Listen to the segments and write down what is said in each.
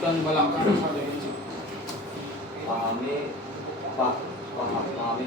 rumuskan balangkah dasar defensif. Pahami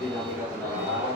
dinamika kendaraan,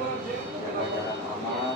jaga jarak aman,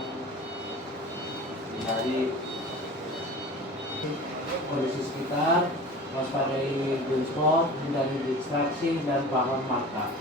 hindari kondisi sekitar, waspadai blind spot, hindari distraksi dan paham mata.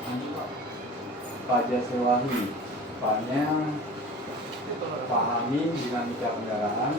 pada sewahi, pahami dinamika kendaraan,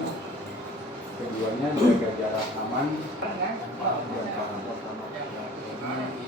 keduanya jaga jarak aman dan paham pertama.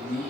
Ini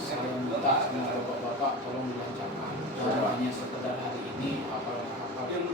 saya minta sama bapak-bapak tolong dilancarkan. Jangan hanya sekedar hari ini apa ini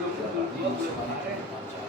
sebanyak dilancar.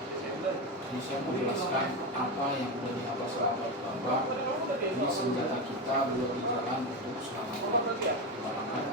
Ini saya mau jelaskan apa yang sudah dihafal sahabat bapak. Ini senjata kita belum di jalan untuk selamatkan barangkali.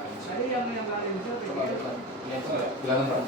Coba lihat Silakan.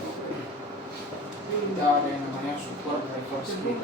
kita ada yang namanya super driver skill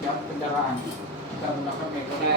jam kendaraan. Kita gunakan metode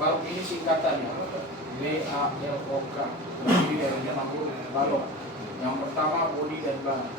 balok ini singkatannya BALOK, terdiri dari 50 balok. Yang pertama bodi dan ban.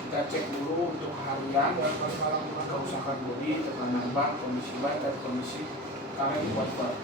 Kita cek dulu untuk harian kerusakan bodi, tekanan ban, kondisi ban dan kondisi karet bumper.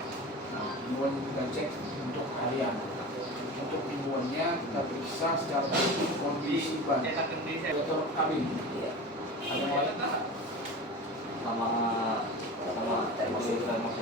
Nah, mingguan kita cek untuk harian. Untuk mingguannya kita periksa secara utuh kondisi ban, motor kabin. Ada yang lain? sama termos yang sama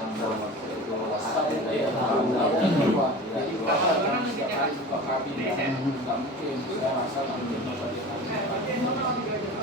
Jadi kita harus setiap hari buka kabin. Nggak mungkin, saya rasa nggak mungkin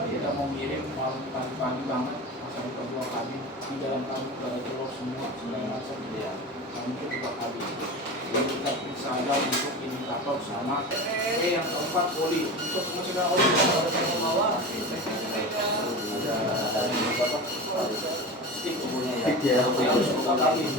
kita mau ngirim pagi-pagi banget masa buka dua kabin di dalam kabin ada telur semua segala macam. Nggak mungkin buka kabin. Jadi kita periksa aja untuk indikator sama. Yang keempat oli. Untuk mencegah oli ada yang bawah. ada Stick umurnya ya. Stick ya. Harus buka kabin.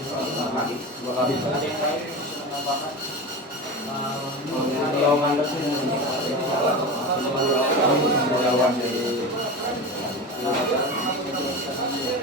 dua kali. Ada yang lain bisa menambahkan.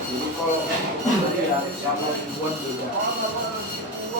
Jadi kalau ya sama ribuan beda.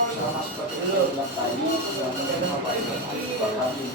Sama seperti yang saya bilang tadi, yang apa itu tadi.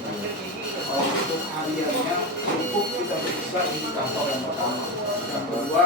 Kalau untuk hariannya cukup kita periksa indikator yang pertama. Yang kedua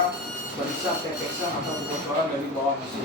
periksa tetesan atau kebocoran dari bawah mesin.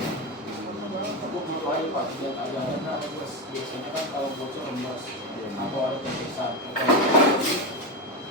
Cukup itu aja Pak, tidak ada rembes. Biasanya kan kalau bocor rembes atau ada tetesan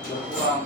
berkurang.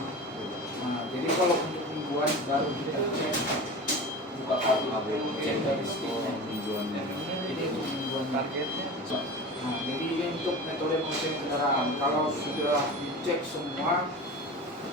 Nah, jadi kalau untuk mingguan baru kita cek buka kabin, cek dari sticknya. Ini untuk mingguan targetnya. Nah, jadi ini untuk metode pengecekan kendaraan. Kalau sudah dicek semua,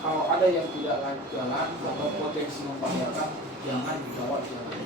kalau ada yang tidak layak jalan atau potensi membahayakan, jangan dibawa jalan.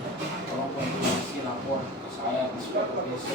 Tolong koordinasi lapor ke saya di SPKPC.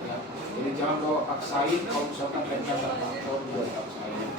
Ya, jadi jangan bawa paksain. Kalau misalkan mereka nggak lapor, jangan dipaksain.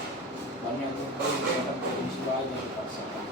Banyak yang perlu kelihatan potensi bahaya dipaksakan.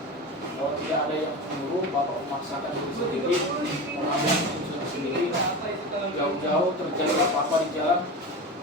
Kalau tidak ada yang menyuruh, bapak memaksakan diri sendiri, mengambil keputusan sendiri, jauh-jauh terjadi apa-apa di jalan,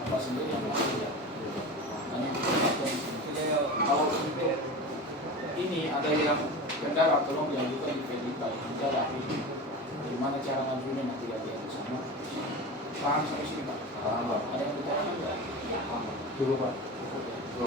bapak sendiri yang mengambil. Makanya kita lakukan di sini. Kalau untuk ini ada yang kendara, tolong diajukan di Verify, bicara bagaimana cara ngajunya nanti lagi di sana. Paham sampai sini Pak? Paham Pak. Ada yang bicarakan nggak? Paham. Dulu Pak. Saya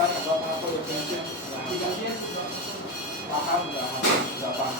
tanya bapak apa yang penting? Paham nggak paham?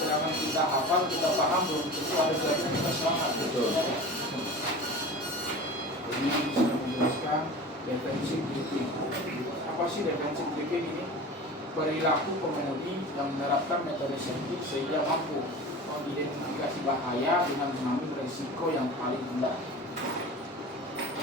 Sedangkan kita hafal, kita paham belum tentu ada jawabannya kita semangat. Betul. Jadi bisa menjelaskan defensive braking. Apa sih defensive braking ini? Perilaku pengemudi yang menerapkan metode safety sehingga mampu mengidentifikasi bahaya dengan mengambil resiko yang paling rendah.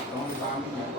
Tolong dipahami ya.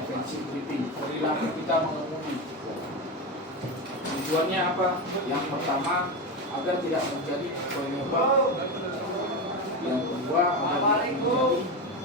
Defensive braking, perilaku kita mengemudi. Tujuannya apa? Yang pertama agar tidak terjadi penyebab. Yang kedua agar tidak terjadi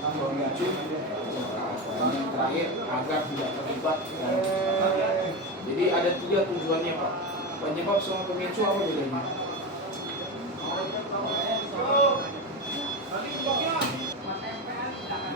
pemicu kecelakaan. Dan yang terakhir agar tidak terlibat dalam kecelakaan. Jadi ada 3 tujuannya Pak. Penyebab sama pemicu apa bedanya?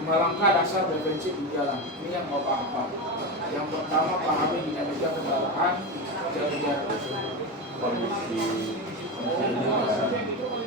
Lima langkah dasar defensif di jalan. Ini yang mau apa? Yang pertama pahami dinamika kendaraan, jaga jarak. Kondisi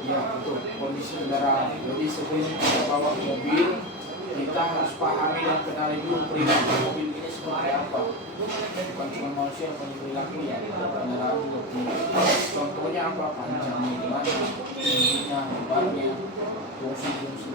Ya betul, kondisi kendaraan. Jadi sebelum kita bawa mobil, kita harus pahami dan kenali dulu perilaku mobil ini seperti apa. Bukan cuma manusia yang punya perilaku ya, kendaraan juga punya. apa? Panjangnya gimana, tingginya, lebarnya, fungsi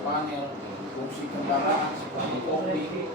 panel, fungsi kendaraan seperti kopling.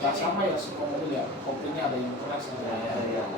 Gak sama ya semua mobil ya, koplingnya ada yang keras, ada yang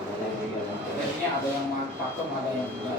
remnya ada yang pakem, ada yang enggak.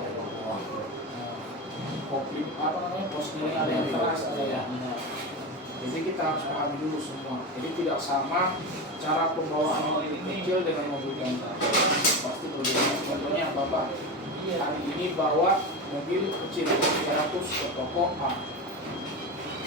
Kopling apa namanya, posnya ada yang keras, ada yang enggak. Jadi kita harus pahami dulu semua. Jadi tidak sama cara pembawaan mobil kecil dengan mobil ganteng. Pasti berbeda. Contohnya Bapak hari ini bawa mobil kecil 300 ke toko A.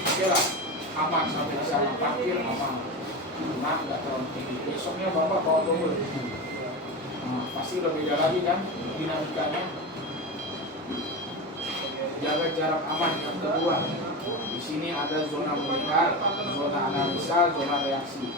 Oke lah, aman sampai di sana, parkir aman. Nah, nggak terlalu tinggi. Besoknya Bapak bawa double. Nah, pasti berbeda lagi kan dinamikanya. Jaga jarak aman yang kedua. Di sini ada zona melihat, zona analisa, zona reaksi.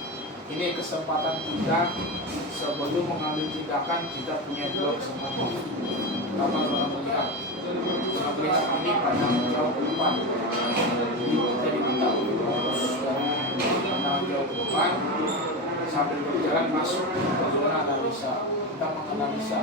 Ini kesempatan kita sebelum mengambil tindakan, kita punya dua kesempatan. Pertama zona melihat. Zona melihat ini pandangan jauh ke depan. Jadi kita diminta untuk fokus pandangan jauh ke depan sambil berjalan masuk ke zona analisa. Kita menganalisa.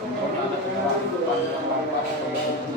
Contohnya ada kendaraan di depan yang lambat atau berhenti.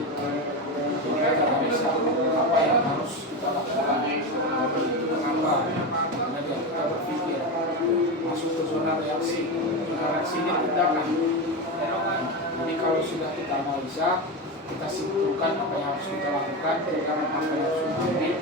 Kita analisa apa yang harus kita lakukan, itu mengapa. Kemudian kita berpikir masuk ke zona reaksi. Zona reaksi ini tindakan. Jadi kalau sudah kita analisa, kita simpulkan apa yang harus kita lakukan, tindakan apa yang harus kita ambil.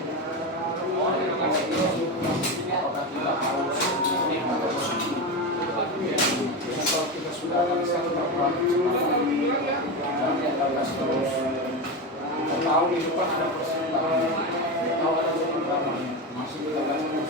Apakah kita harus ini atau positif. Dan kalau kita sudah analisa, kita pelan kecepatan. Dan kita gas terus. Kita tahu di depan ada persimpangan, kita tahu ada persimpangan, masih kita gas terus.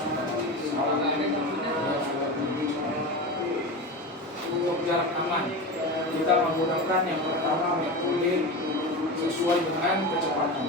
Untuk jarak aman, kita menggunakan yang pertama metode sesuai dengan kecepatan.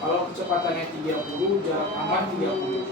Kalau kecepatannya 30, jarak aman 30.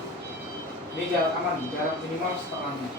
Ini jarak aman, jarak minimal setengahnya.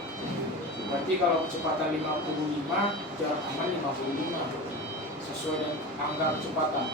Berarti kalau kecepatan 55, jarak aman 55. Sesuai dengan angka kecepatan.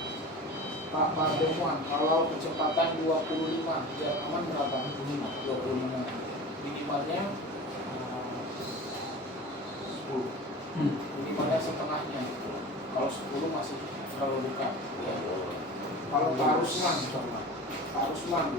Pak Pardemuan, kalau kecepatan 25, jarak aman berapa? 25. Minimalnya 10. Minimalnya setengahnya. Kalau 10 masih terlalu dekat. Ya. Kalau Pak Rusman,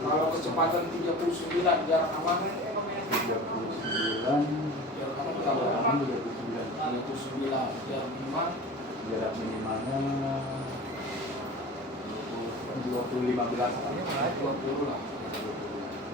kalau kecepatan 39, jarak aman 39. jarak aman berapa? 39. Jarak minimal? Jarak minimalnya 20-15 lah.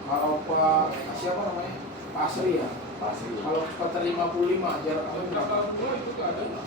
Kalau Pak siapa namanya? Pak Asri ya? pasti. Kalau kecepatan 55, jarak aman berapa? 55.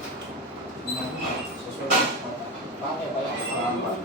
Sesuai dengan kecepatan. Paham ya Pak ya? Paham, Pak.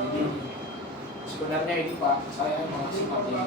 Jadi sebenarnya ini Pak, saya mengasih materi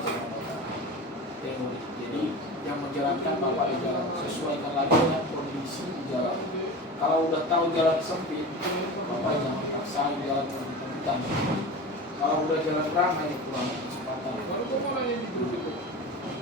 teori. Jadi yang menjalankan Bapak di jalan, sesuaikan lagi dengan kondisi di jalan. Kalau udah tahu jalan sempit, Bapak jangan paksain jalan kencang. Kalau udah jalan ramai, kurang kecepatan.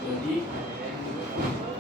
Jadi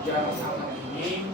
jarak aman ini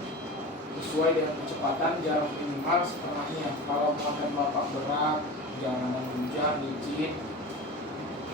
sesuai dengan kecepatan, jarak minimal setengahnya. Kalau makan Bapak berat, jalanan hujan, licin,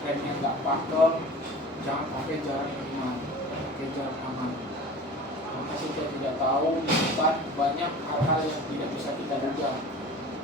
remnya nggak pakem, jangan pakai jarak minimal, pakai jarak aman. Karena kita tidak tahu di depan banyak hal-hal yang tidak bisa kita duga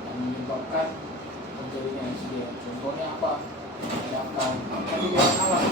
yang menyebabkan terjadinya insiden. Contohnya apa? Ledakan, apa di jalan alam.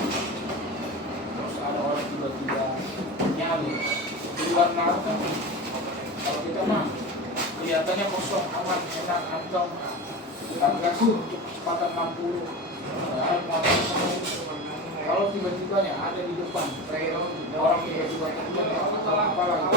Terus ada orang tiba-tiba nyali. Di luar nalar kan, kalau kita mah kelihatannya kosong, aman, enak, anteng. Kita gas untuk kecepatan 60. Kalau tiba-tibanya ada di depan orang tiba-tiba terjatuh atau apa lagi,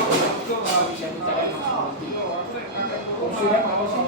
bisa kita langsung berhenti. Fungsinya apa sih?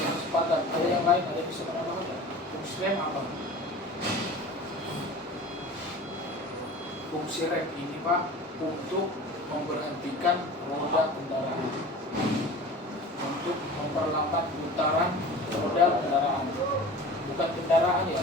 Kecepatan. Ada yang lain, ada bisa kenapa? Fungsi rem apa? Fungsi rem ini Pak untuk memberhentikan roda kendaraan, untuk memperlambat putaran roda kendaraan, bukan kendaraan ya.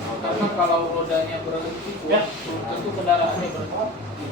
Karena kalau rodanya berhenti, tentu kendaraannya berhenti.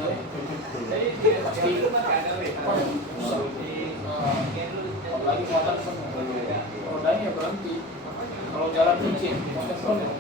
Pasti susah. Apalagi motor penuh, rodanya berhenti. Kalau jalan licin, motor penuh.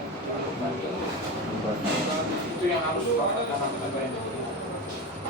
Itu yang harus Bapak lakukan.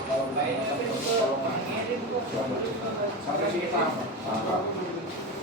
Kalau nggak, Sampai sini paham? Paham.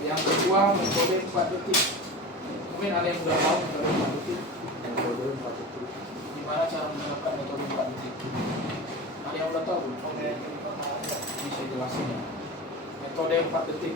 Yang kedua metode 4 detik. Mungkin ada yang sudah tahu metode 4 detik. Metode 4 detik. Gimana cara menerapkan metode 4 detik? Ada yang sudah tahu? Ini saya jelasin ya. Metode 4 detik.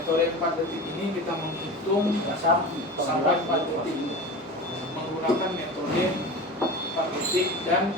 Metode 4 detik ini kita menghitung sampai 4 detik menggunakan metode 4 detik dan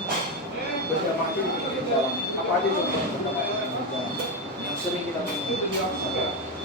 benda mati di pinggir jalan. Apa aja contoh benda mati di pinggir jalan yang sering kita temui?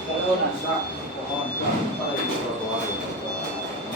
Pohon bisa, pohon apa lagi?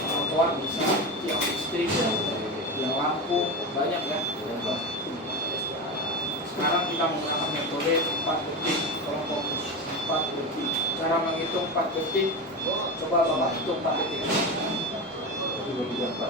Trotoar bisa, tiang listrik, tiang lampu, banyak ya. Sekarang kita menggunakan metode 4 detik. Tolong fokus 4 detik. Cara menghitung 4 detik, coba Bapak hitung 4 detik. 3, 4.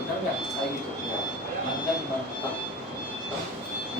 Benar nggak? Kayak gitu. Ya. Nanti gimana?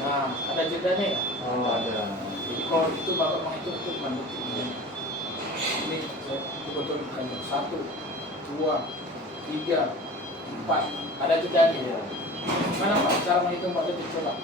Nah, ada jedanya ya? Oh, ada. Jadi kalau itu Bapak menghitung itu bukan detik. Ini saya betul bukan 1, 2, 3, 4. Ada jedanya. Iya. Mana Pak? Cara menghitung 4 detik coba.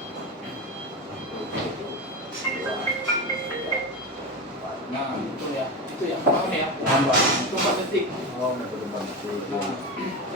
Nah, itu ya, paham ya? Tambah. Itu 4 detik. Oh, metode 4 detik. Nah,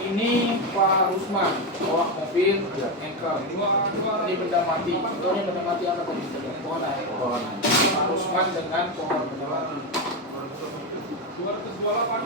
ini Pak Rusman bawa mobil engkel. Ini benda mati. Contohnya benda mati apa tadi? Pohon ya. Pohon. Pak Rusman dengan pohon benda mati.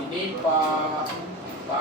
Ini Pak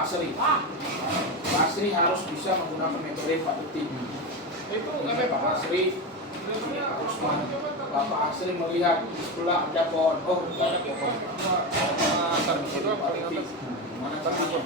Asri. Pak Asri harus bisa menggunakan metode 4 detik. Ini Pak Asri, ini Pak Rusman. Bapak Asri melihat di sebelah ada pohon. Oh, tidak ada pohon. Mana tadinya?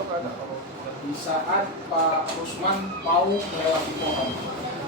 Di saat Pak Rusman mau melewati pohon,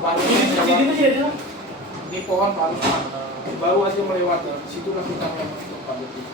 baru ini pohon Pak Rusman baru aja melewati. Di situ kan kita menghitung 4 detik.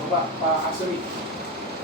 Coba Pak Asri,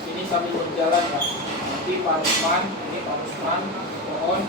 ini sambil berjalan ya. Nanti Pak Rusman, ini Pak Rusman, pohon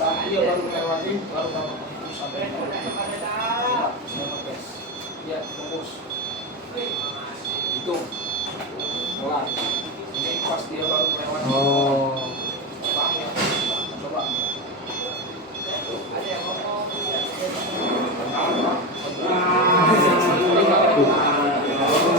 saat dia baru melewati, baru dapat sampai pohon. Coba saya tes. Lihat fokus. Hitung. Pelan. Ini pas dia baru melewati. Oh. Paham ya? Coba.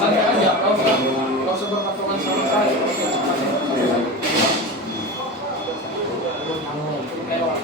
Santai aja, kalau usah berpatokan sama saya. Lewat.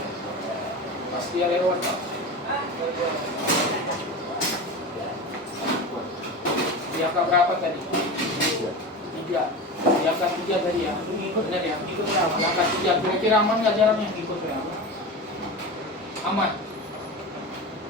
Pas dia lewat, Pak. Di angka berapa tadi? 3. Di angka 3 tadi ya? Benar ya? Di angka 3. Kira-kira aman nggak jaraknya? Aman.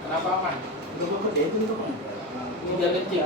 Kenapa aman? 3 detik.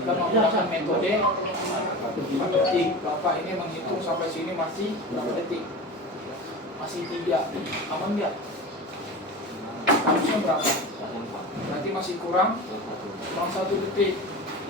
Kita menggunakan metode 4 detik. Bapak ini menghitung sampai sini masih berapa detik? Masih 3. Aman nggak? Harusnya berapa? Berarti masih kurang 1 detik.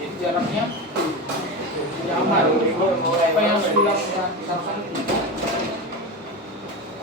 Jadi jaraknya tidak aman. Apa yang harus dilakukan? Apa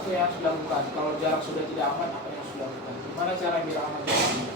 yang harus dilakukan? Kalau jarak sudah tidak aman, apa yang harus dilakukan? Gimana cara biar aman jaraknya?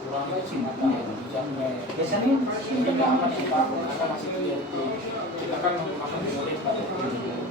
Kurangi kecepatan, jamnya. Biasanya tidak aman sih Pak, karena masih 3 detik. Kita akan menggunakan metode 4 detik.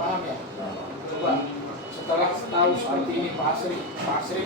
Paham ya? Coba setelah tahu seperti ini Pak Asri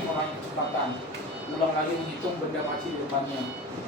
mengurangi kecepatan. Ulang lagi menghitung benda mati di depannya.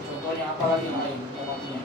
Contohnya apa lagi lain benda matinya?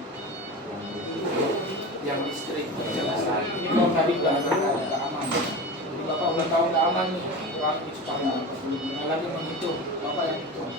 Yang listrik. Ini kalau tadi nggak aman. Jadi Bapak udah tahu nggak aman nih, ulangi kecepatan. Ulang lagi menghitung, Bapak yang hitung.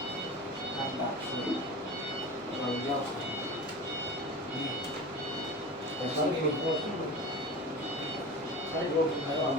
Mantap. Terlalu jauh. Ini. Dari sini nih. Saya belum lewat.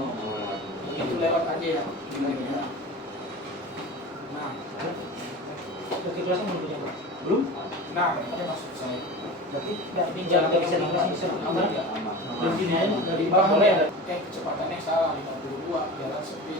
Itu lewat aja ya. Nah. Belum? Nah, ini maksud saya. Ini jalan yang bisa dikasih aman ya? Dari bawah boleh. Kecepatannya salah 52 jalan sepi.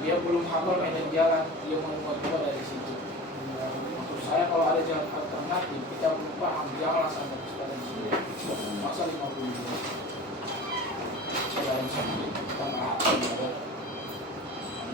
Dia belum hafal medan jalan, dia mau buat dari situ. Maksud saya kalau ada jalan alternatif, kita belum paham, janganlah sampai kecepatan sini. Masa 52. Jalan sakit kita ada.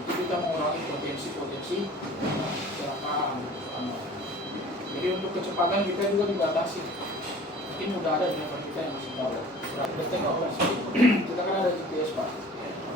Itu kita mengurangi potensi kecelakaan. Jadi untuk kecepatan kita juga dibatasi. Mungkin udah ada driver kita yang masih tahu. Udah tengok kita kan ada GPS Pak.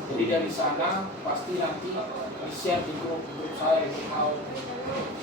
Jadi dari sana pasti nanti di-share di grup saya itu mau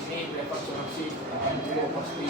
ini driver seleksi akan pasti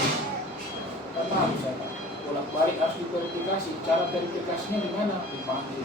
karena harus saya bolak-balik harus diverifikasi. Cara verifikasinya di mana? Dipanggil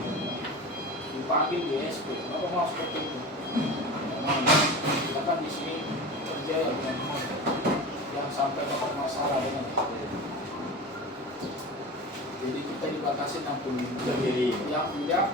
di SP. Kenapa mau seperti itu? Kita kan di sini kerja ya dengan yang sampai dapat masalah dengan jadi kita dibatasi 60 Sendiri. yang tidak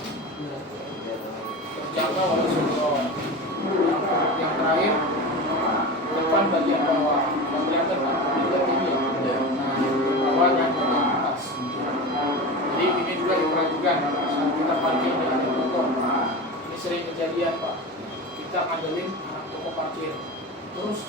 terjaga oleh seluruh yang terakhir depan bagian bawah yang kelihatan kan kita tinggi ya. Nah di bawah yang ke atas jadi ini juga diperhatikan saat kita parkir di area toko. Ini sering kejadian Pak, kita ngandelin anak toko parkir terus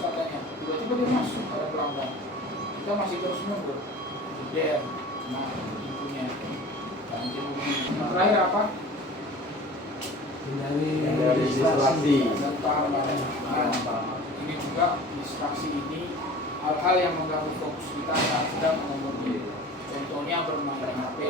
katanya tiba-tiba dia masuk ada pelanggan, kita masih terus mundur jeder. Nah ibunya yang terakhir apa? Dari distraksi. Ini juga distraksi ini hal-hal yang mengganggu fokus kita saat sedang mengemudi. Contohnya bermain HP,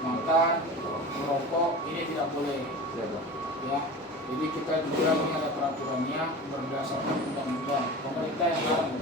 makan, merokok, ini tidak boleh. Ya, jadi kita juga ini ada peraturannya berdasarkan undang-undang. Pemerintah yang larang.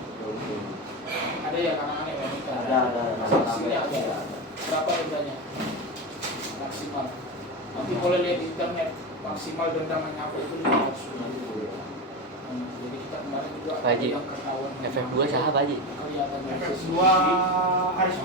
Ada ya anak-anak wanita. Ada. Sanksinya ada. Berapa dendanya? Maksimal. Nanti boleh lihat di internet. Maksimal denda menyapa itu 500.000. Jadi kita kemarin juga yang ketahuan FF2 saha Pak Haji? kelihatan FF2 Aris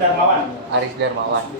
Darmawan. Aris Darmawan. 102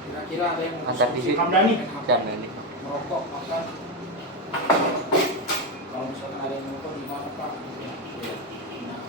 Kira-kira ada yang antar divisi Hamdani. dan ini. merokok makan. Kalau misalkan ada yang merokok di mana Pak? Nah,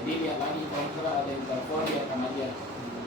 jadi lihat lagi kalau misalkan ada yang telepon lihatkan aja.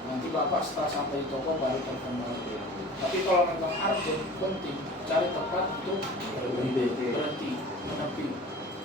Nanti Bapak setelah sampai di toko baru telepon lagi. Tapi kalau memang urgent penting, cari tempat untuk berhenti, menepi,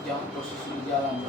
jangan posisi di jalan.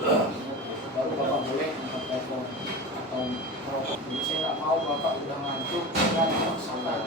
Baru Bapak boleh angkat telepon atau merokok. Jadi saya nggak mau Bapak udah ngantuk, udah dipaksakan,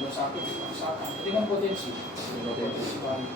udah sakit dipaksakan. Jadi kan potensi baik.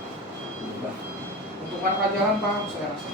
Untuk marka jalan paham saya rasa.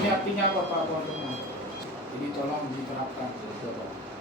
Ini artinya apa Pak Bondong? Jadi tolong diterapkan.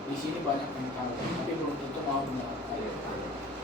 Di sini banyak yang tahu, tapi belum tentu mau menerapkan.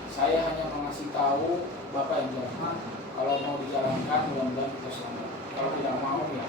Saya hanya mengasih tahu Bapak yang jalan. Kalau mau dijalankan, mudah-mudahan kita selamat. Kalau tidak mau ya,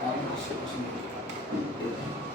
kami risiko sendiri.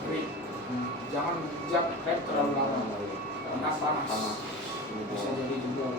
Jadi, jangan jam rem terlalu lama, karena panas. Bisa jadi jebol.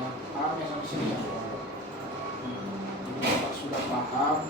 Ya, paham ya sampai sini ya. Jadi Bapak sudah paham,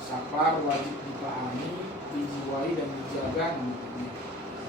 saklar wajib dipahami, dijiwai dan dijaga.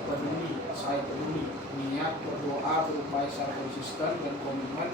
Peduli, saya peduli, niat berdoa berupaya secara konsisten dan komitmen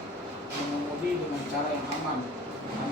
mengemudi dengan cara yang aman,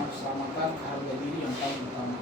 keselamatan, harga diri yang paling utama.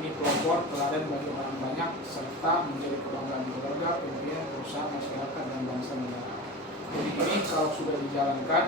Ini pelopor teladan bagi orang banyak serta menjadi kebanggaan keluarga, pimpinan, perusahaan, masyarakat dan bangsa negara. Jadi ini kalau sudah dijalankan,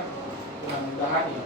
mudah-mudahan ya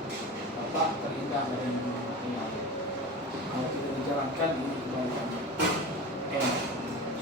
Bapak terhindar dari yang kalau tidak dijalankan ini kebalikannya.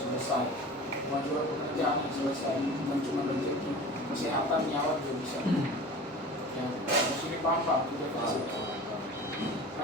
Selesai. Kemajuan pekerjaan yang selesai, cuma rezeki, kesehatan, nyawa juga bisa. Ya, di sini paham Pak, sudah kasih.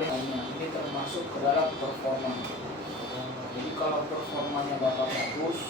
Ini termasuk ke dalam performa. Jadi kalau performanya Bapak bagus,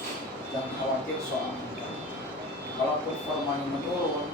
jangan khawatir soal itu. Kalau performanya menurun,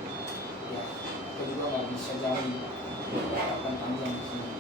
ya kita juga nggak bisa jalan akan panjang di sini.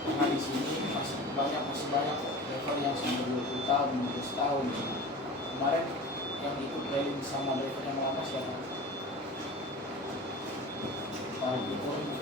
Karena di sini masih banyak level yang sampai 20 tahun, 15 tahun. Kemarin yang ikut training sama driver yang lama siapa?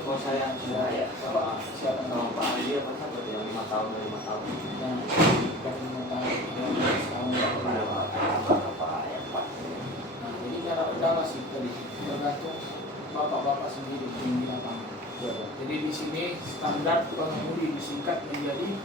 Oh saya ya. Siapa? Pak Ali apa sahabat yang 5 tahun dari 5 tahun. Nah, dari 5 tahun, 15 tahun. Nah, jadi cara kendala sih tadi tergantung bapak-bapak sendiri di lapangan. Jadi di sini standar pengemudi disingkat menjadi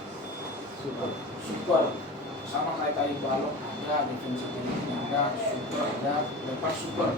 super. Sama kayak tadi balok ada, defensive tekniknya ada, super ada, lepas super.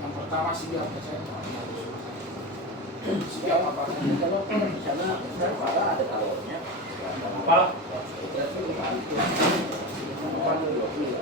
Yang pertama sigap saya. Sigap apa? Kalau Sana ada kalornya. Apa?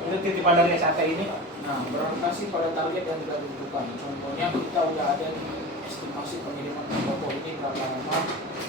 Itu titipan dari SAT ini, Pak. Nah, berorientasi pada target yang sudah ditentukan. Contohnya kita udah ada di estimasi pengiriman toko ini berapa lama,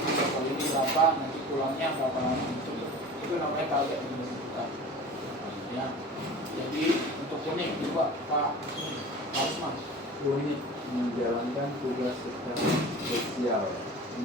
toko ini berapa, nanti pulangnya berapa lama. Itu namanya target yang ditentukan. Ya, jadi untuk kuning juga Pak Asman. unit menjalankan tugas secara sosial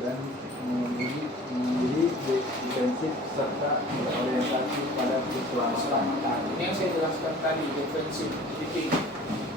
dan menjadi defensif serta berorientasi pada keselamatan. Keselamatan. Ini yang saya jelaskan tadi, defensif, titik,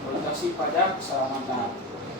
orientasi pada keselamatan.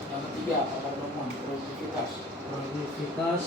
Yang ketiga, apa teman? Produktivitas. Produktivitas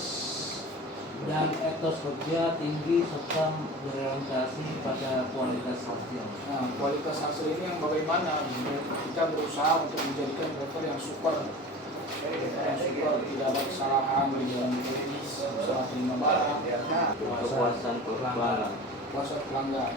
dan etos kerja tinggi serta berorientasi pada kualitas sosial. Nah, kualitas hasil ini yang bagaimana? Kita berusaha untuk menjadikan driver yang super, tidak ada kesalahan di dalam bisnis, usaha terima barang, Kepuasan korban. puasa pelanggan.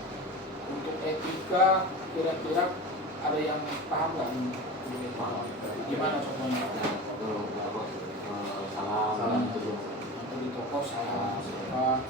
Untuk etika, kira-kira ada yang paham nggak? Gimana contohnya? Salam. Atau di toko salah apa?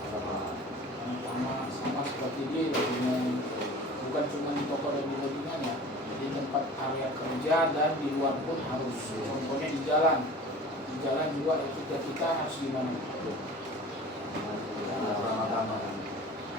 Sama seperti dia, bukan cuma di toko dan di loadingan ya, di tempat area kerja dan di luar pun harus. Contohnya di jalan juga etika kita harus gimana?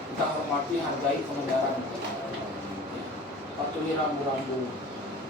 Kita hormati, hargai pengendara, patuhi rambu-rambu.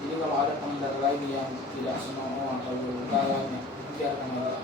Jadi kalau ada pengendara lain yang tidak senonoh atau berugalan, biarkan aja.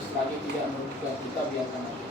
Selagi tidak merugikan kita, biarkan aja.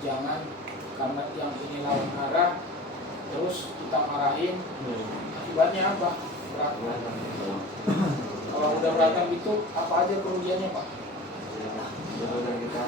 Jangan karena yang ini lawan arah terus kita marahin, akibatnya apa? Berantem. Kalau udah berantem itu apa aja kerugiannya, Pak?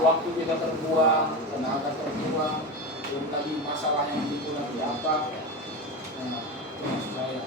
Waktu kita terbuang, tenaga terbuang, belum tadi masalah yang timbul nanti apa? Nah, itu maksud saya.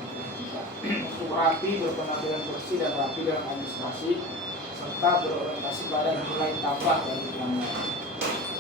Untuk rapi, berpenampilan bersih dan rapi dalam administrasi, serta berorientasi pada nilai tambah dari pelanggan.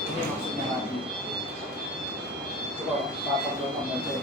Ini maksudnya rapi. Coba Pak Pardon baca ya.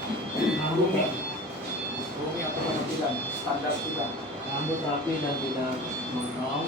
Bumi atau penampilan standar kita. Rambut rapi dan tidak gondrong,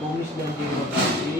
kumis dan jenggot rapi,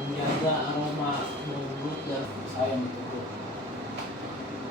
menjaga aroma mulut dan Saya betul.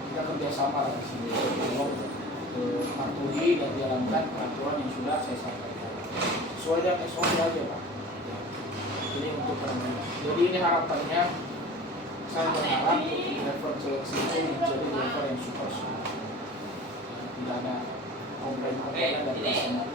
Kita kerjasama di sini. Mematuhi dan jalankan peraturan yang sudah saya sampaikan. Sesuai dengan SOP aja, Pak. Ini untuk penampilan. Jadi ini harapannya saya berharap driver seleksi itu menjadi driver yang super semua. Tidak ada komplain-komplain dan pesanan.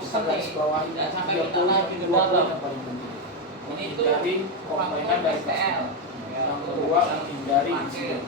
Kita garis bawah ini 30 yang paling penting. Menghindari komplainan dari customer. Yang kedua, menghindari insiden.